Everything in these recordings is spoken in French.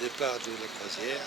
Départ de la croisière,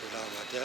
de l'Armada.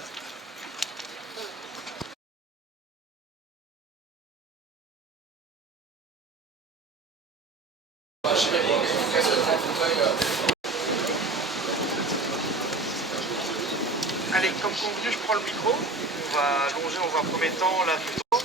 Allez, comme convenu, je prends le micro. On va longer dans un premier temps la photo.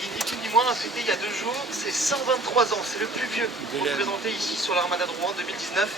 Qui ni plus ni moins a fêté il y a 2 jours, c'est 123 ans, c'est le plus vieux représenté ici sur l'Armada de Rouen 2019.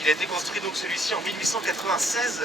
Il a été construit donc celui-ci en 1896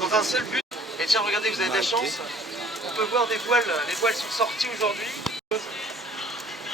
dans un seul but. Et tiens, regardez, vous avez de la chance, on peut voir des voiles, les voiles sont sorties aujourd'hui.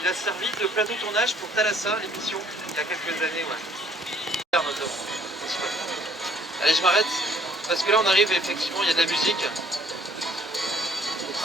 Il a servi de plateau tournage pour Thalassa, l'émission, il y a quelques années. Ouais. Allez, je m'arrête, parce que là on arrive et effectivement il y a de la musique.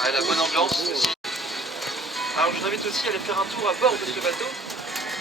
Ouais, la bonne ambiance aussi. Alors je vous invite aussi à aller faire un tour à bord de ce bateau.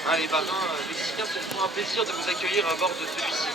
Hein, les marins mexicains se font un plaisir de vous accueillir à bord de celui-ci,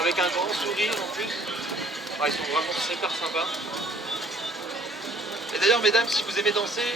avec un grand sourire en plus. Ouais, ils sont vraiment super sympas. Et d'ailleurs mesdames, si vous aimez danser,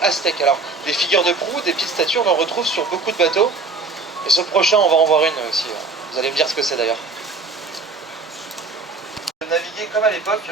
Aztèque, alors des figures de proue, des petites statues, on en retrouve sur beaucoup de bateaux. Et ce prochain, on va en voir une aussi. Vous allez me dire ce que c'est d'ailleurs. Naviguer comme à l'époque.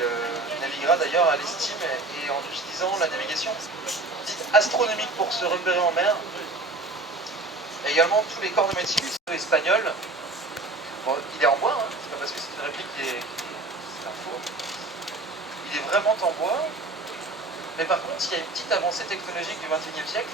Il naviguera d'ailleurs à l'estime et en utilisant la navigation dite astronomique pour se repérer en mer. Et également tous les corps de métier espagnols. Bon, il est en bois, hein, c'est pas parce que c'est une réplique qui est un faux. Il est vraiment en bois. Mais par contre, il y a une petite avancée technologique du XXIe siècle.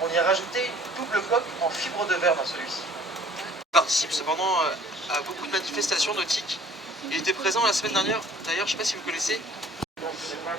On y a rajouté une double coque en fibre de verre dans celui-ci. Il participe cependant à beaucoup de manifestations nautiques. Il était présent la semaine dernière, d'ailleurs, je ne sais pas si vous connaissez.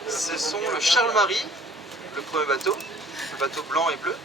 Ce sont le Charles-Marie, le premier bateau, le bateau blanc et bleu,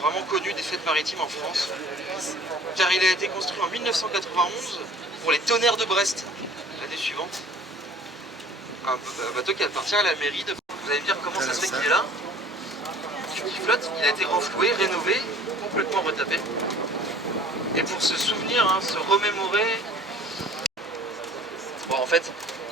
vraiment connu des fêtes maritimes en France, car il a été construit en 1991 pour les Tonnerres de Brest, l'année suivante. Un bateau qui appartient à la mairie de... Vous allez me dire comment ça se fait qu'il est là. Il flotte, il a été renfloué, rénové, complètement retapé. Et pour se souvenir, hein, se remémorer... Bon, en fait,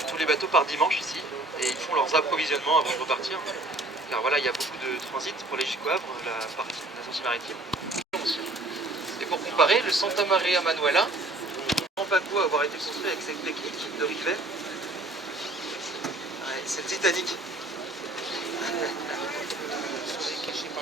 tous les bateaux partent dimanche ici, et ils font leurs approvisionnements avant de repartir. Car voilà, il y a beaucoup de transit pour les jusqu'au Havre, la sortie maritime. Et pour comparer, le Santa Maria Manuela, en Paco avoir été construit avec cette technique de rivet. Ouais, c'est le Titanic.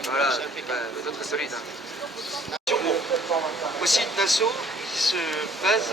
Voilà, bateau très solide. Bon. Aussi une asso qui se base,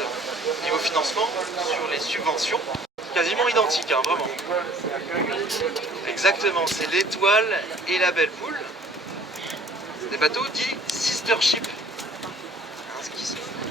niveau financement, sur les subventions, quasiment identiques, hein, vraiment. Exactement, c'est l'Étoile et la Belle Poule. Des bateaux dits sister ship.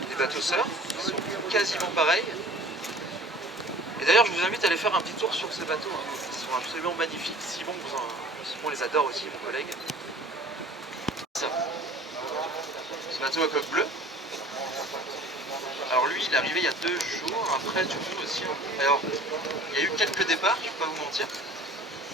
Des bateaux sœurs, qui sont quasiment pareils. Et d'ailleurs, je vous invite à aller faire un petit tour sur ces bateaux. Hein. Ils sont absolument magnifiques. Simon les adore aussi, mon collègue. Ça. Ce bateau à coque bleue. Alors lui, il est arrivé il y a 2 jours, après tout le monde aussi. Alors, il y a eu quelques départs, je ne vais pas vous mentir,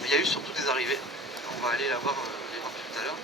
mais il y a eu surtout des arrivées. On va aller les voir tout à l'heure.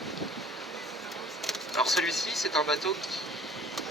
Alors celui-ci, c'est un bateau qui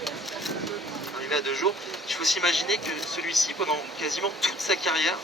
est arrivé à 2 jours. Il faut s'imaginer que celui-ci, pendant quasiment toute sa carrière,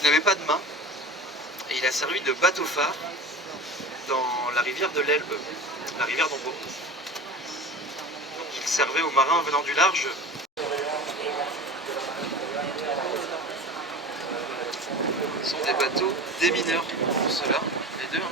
il n'avait pas de mât. Et il a servi de bateau-phare dans la rivière de l'Elbe, la rivière d'Ambourg. Donc il servait aux marins venant du large. Ce sont des bateaux démineurs pour cela, les deux.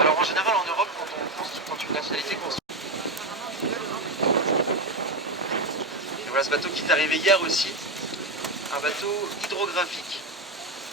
Alors en général en Europe, quand une nationalité construit. Et voilà ce bateau qui est arrivé hier aussi, un bateau hydrographique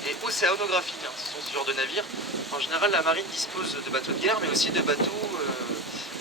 et océanographique. Hein. Ce sont ce genre de navires. En général, la marine dispose de bateaux de guerre, mais aussi de bateaux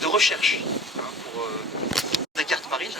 de recherche hein, pour des cartes marines.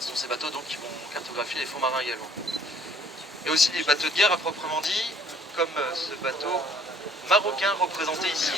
Ce sont ces bateaux donc, qui vont cartographier les fonds marins également. Et aussi des bateaux de guerre à proprement dit, comme ce bateau marocain représenté ici.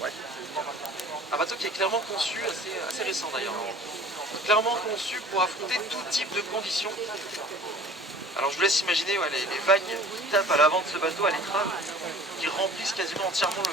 Ouais. Un bateau qui est clairement conçu, assez récent d'ailleurs, clairement conçu pour affronter tout type de conditions. Alors je vous laisse imaginer ouais, les vagues qui tapent à l'avant de ce bateau, à l'étrave, qui remplissent quasiment entièrement le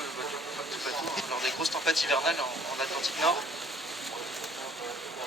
bateau, lors des grosses tempêtes hivernales en Atlantique Nord.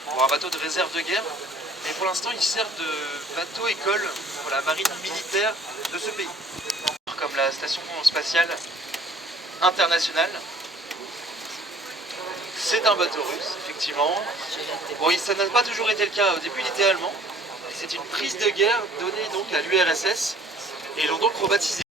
Pour un bateau de réserve de guerre. Et pour l'instant, il sert de bateau école pour la marine militaire de ce pays. Comme la station spatiale international. C'est un bateau russe, effectivement. Bon, ça n'a pas toujours été le cas. Au début, il était allemand. C'est une prise de guerre donnée donc à l'URSS. Et ils l'ont donc rebaptisé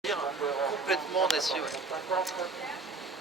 complètement en acier. Ouais.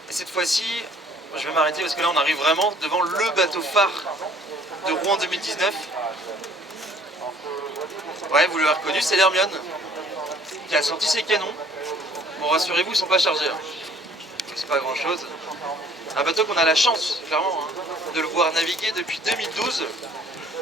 Et cette fois-ci, je vais m'arrêter parce que là, on arrive vraiment devant le bateau phare de Rouen 2019. Ouais, vous l'avez reconnu, c'est l'Hermione qui a sorti ses canons. Bon, rassurez-vous, ils ne sont pas chargés. Hein. C'est pas grand-chose. Un bateau qu'on a la chance, clairement, hein, de le voir naviguer depuis 2012,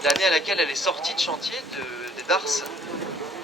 l'année à laquelle elle est sortie de chantier des Dars,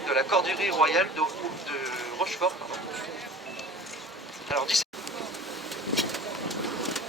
de la Corderie Royale de Rochefort. Pardon.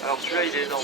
Alors, celui-là, il est énorme.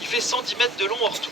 Il fait 110 mètres de long hors tout.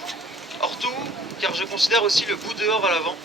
Hors tout, car je considère aussi le bout dehors à l'avant,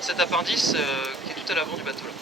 cet appendice qui est tout à l'avant du bateau là.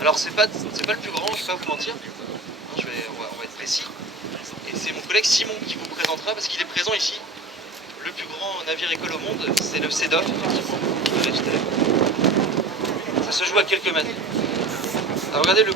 Alors c'est pas le plus grand, je vais pas vous mentir, on va être précis. Et c'est mon collègue Simon qui vous présentera parce qu'il est présent ici. Le plus grand navire école au monde, c'est le CEDOF, effectivement. Ça se joue à quelques mètres. Alors regardez le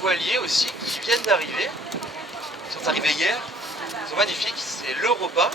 voiliers aussi qui viennent d'arriver. Ils sont arrivés hier. Ils sont magnifiques. C'est l'Europa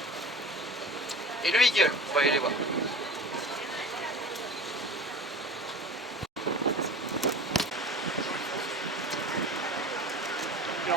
et le Eagle. On va aller les voir.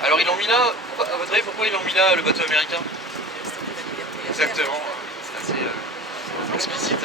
Alors ils l'ont mis là, à votre avis pourquoi ils l'ont mis là, le bateau américain? Exactement, c'est assez explicite.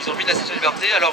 Ils ont mis la Statue de Liberté, alors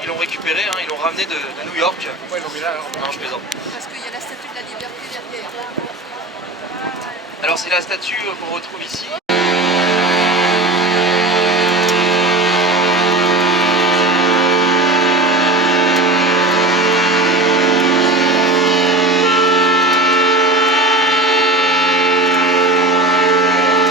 ils l'ont récupéré, hein, ils l'ont ramené de New York. Pourquoi ils l'ont mis là alors? Non, je plaisante. Parce qu'il y a la Statue de la Liberté derrière. Alors c'est la statue qu'on retrouve ici.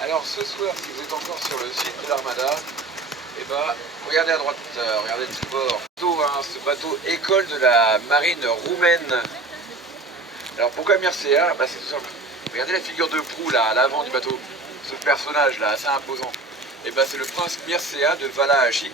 Alors ce soir, si vous êtes encore sur le site de l'Armada, et bah regardez à droite, regardez de bord. Ce bateau école de la marine roumaine. Alors pourquoi Mircea? Bah c'est tout simple. Regardez la figure de proue là à l'avant du bateau. Ce personnage là assez imposant. Et bah c'est le prince Mircea de Valachi.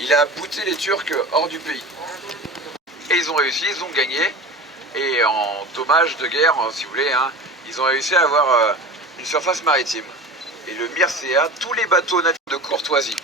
Il a bouté les Turcs hors du pays. Et ils ont réussi, ils ont gagné. Et en dommage de guerre, si vous voulez, hein, ils ont réussi à avoir une surface maritime. Et le Mircea, tous les bateaux natifs de courtoisie,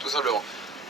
tout simplement.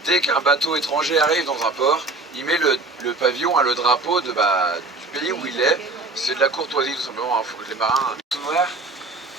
Dès qu'un bateau étranger arrive dans un port, il met le pavillon, le drapeau du pays où il est. C'est de la courtoisie tout simplement, il faut que les marins... Tout noir,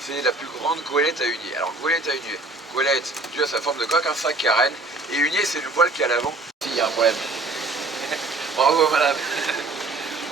c'est la plus grande goélette à hunier. Alors goélette à hunier, goélette due à sa forme de coque, un sac carène, et hunier c'est le voile qui est à l'avant. Il y a un problème. Bravo madame.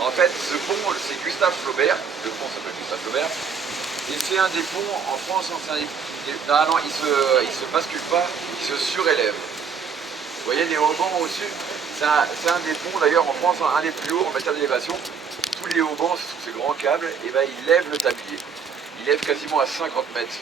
En fait, ce pont, c'est Gustave Flaubert, le pont s'appelle Gustave Flaubert, et c'est un des ponts en France, non, il se bascule pas, il se surélève. Vous voyez les haubans au-dessus, c'est un des ponts d'ailleurs en France, un des plus hauts en matière d'élévation. Tous les haubans, ce sont ces grands câbles, et ben ils lèvent le tablier. Ils lèvent quasiment à 50 mètres.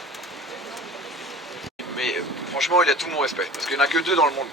Mais franchement, il a tout mon respect, parce qu'il n'y en a que deux dans le monde,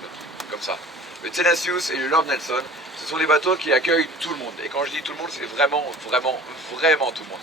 comme ça. Le Tenacious et le Lord Nelson, ce sont des bateaux qui accueillent tout le monde. Et quand je dis tout le monde, c'est vraiment, vraiment, vraiment tout le monde.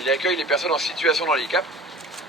Il accueille les personnes en situation de handicap,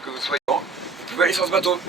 que vous soyez. Vous pouvez aller sur ce bateau.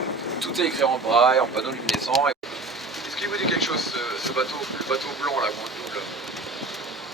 Tout est écrit en braille, en panneau luminescent. Est-ce qu'il vous dit quelque chose, ce bateau, le bateau blanc là, qu'on double?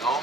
Non?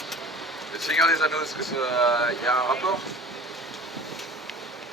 Le Seigneur des Anneaux, est-ce qu'il y a un rapport?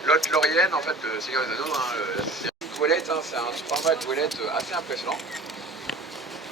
L'hôte Laurienne, en fait, le Seigneur des Anneaux, hein, c'est une toilette, hein, c'est un format de toilette assez impressionnant.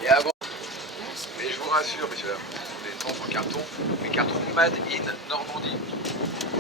Et avant, et je vous rassure, messieurs, des tentes en carton, mais carton Made in Normandie.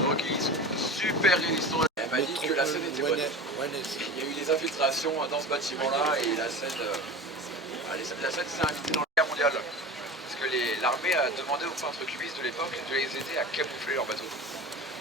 Donc ils sont super résistants. Elle m'a dit que la scène était bonne. Il y a eu des infiltrations dans ce bâtiment-là et la scène s'est invitée dans la guerre mondiale. Parce que l'armée a demandé aux peintres cubistes de l'époque de les aider à camoufler leurs bateaux.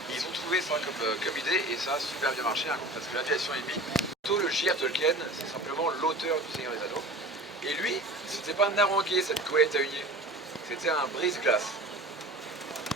Ils ont trouvé ça comme idée et ça a super bien marché, hein, parce que l'aviation ennemie, le J.R. Tolkien, c'est simplement l'auteur du Seigneur des Anneaux. Et lui, c'était pas un haranguier cette goélette à hunier, c'était un brise-glace.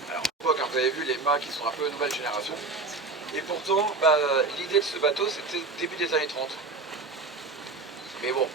Alors, à l'époque, vous avez vu les mâts qui sont un peu nouvelle génération. Et pourtant, l'idée de ce bateau, c'était début des années 30. Mais bon,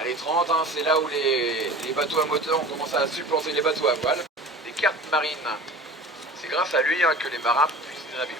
années 30, hein, c'est là où les bateaux à moteur ont commencé à supplanter les bateaux à voile. Les cartes marines, C'est grâce à lui hein, que les marins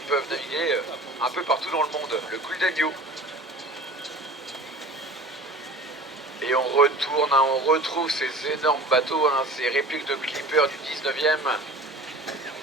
peuvent naviguer un peu partout dans le monde. Le Guldenio. Et on retourne, hein, on retrouve ces énormes bateaux, hein, ces répliques de Clipper du 19e.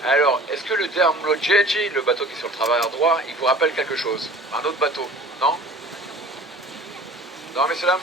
Alors, est-ce que le Dermlo Jeji, le bateau qui est sur le travers droit, il vous rappelle quelque chose? Un autre bateau, non? Non, messieurs, dames?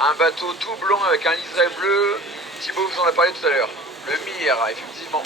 Un bateau tout blanc avec un liseré bleu. Thibaut vous en a parlé tout à l'heure. Le Mir, effectivement.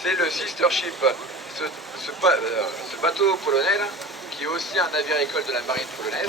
C'est le Sister Ship. Ce bateau polonais, là, qui est aussi un navire école de la marine polonaise.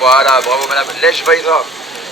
Voilà, bravo madame. Lech Weiser,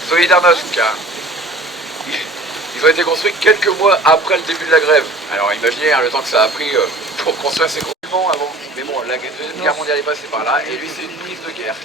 Solidarnosc. Ils ont été construits quelques mois après le début de la grève. Alors imaginez hein, le temps que ça a pris pour construire ces constructions avant. Mais bon, la Deuxième Guerre mondiale est passée par là et lui c'est une prise de guerre.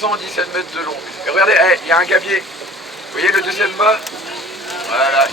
117 mètres de long. Et regardez, il y a un gabier. Vous voyez le deuxième mât? Voilà,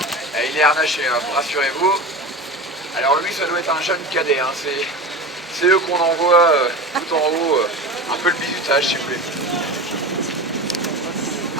il est harnaché, hein, rassurez-vous. Alors lui ça doit être un jeune cadet, hein. C'est eux qu'on envoie tout en haut, un peu le bizutage si vous voulez.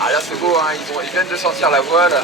Ah là c'est beau, hein, ils viennent de sortir la voile.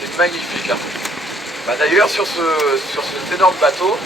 C'est magnifique. Hein. Bah, d'ailleurs sur cet énorme bateau,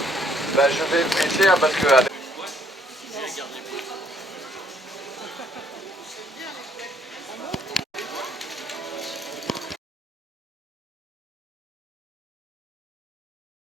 bah, je vais me laisser hein, parce que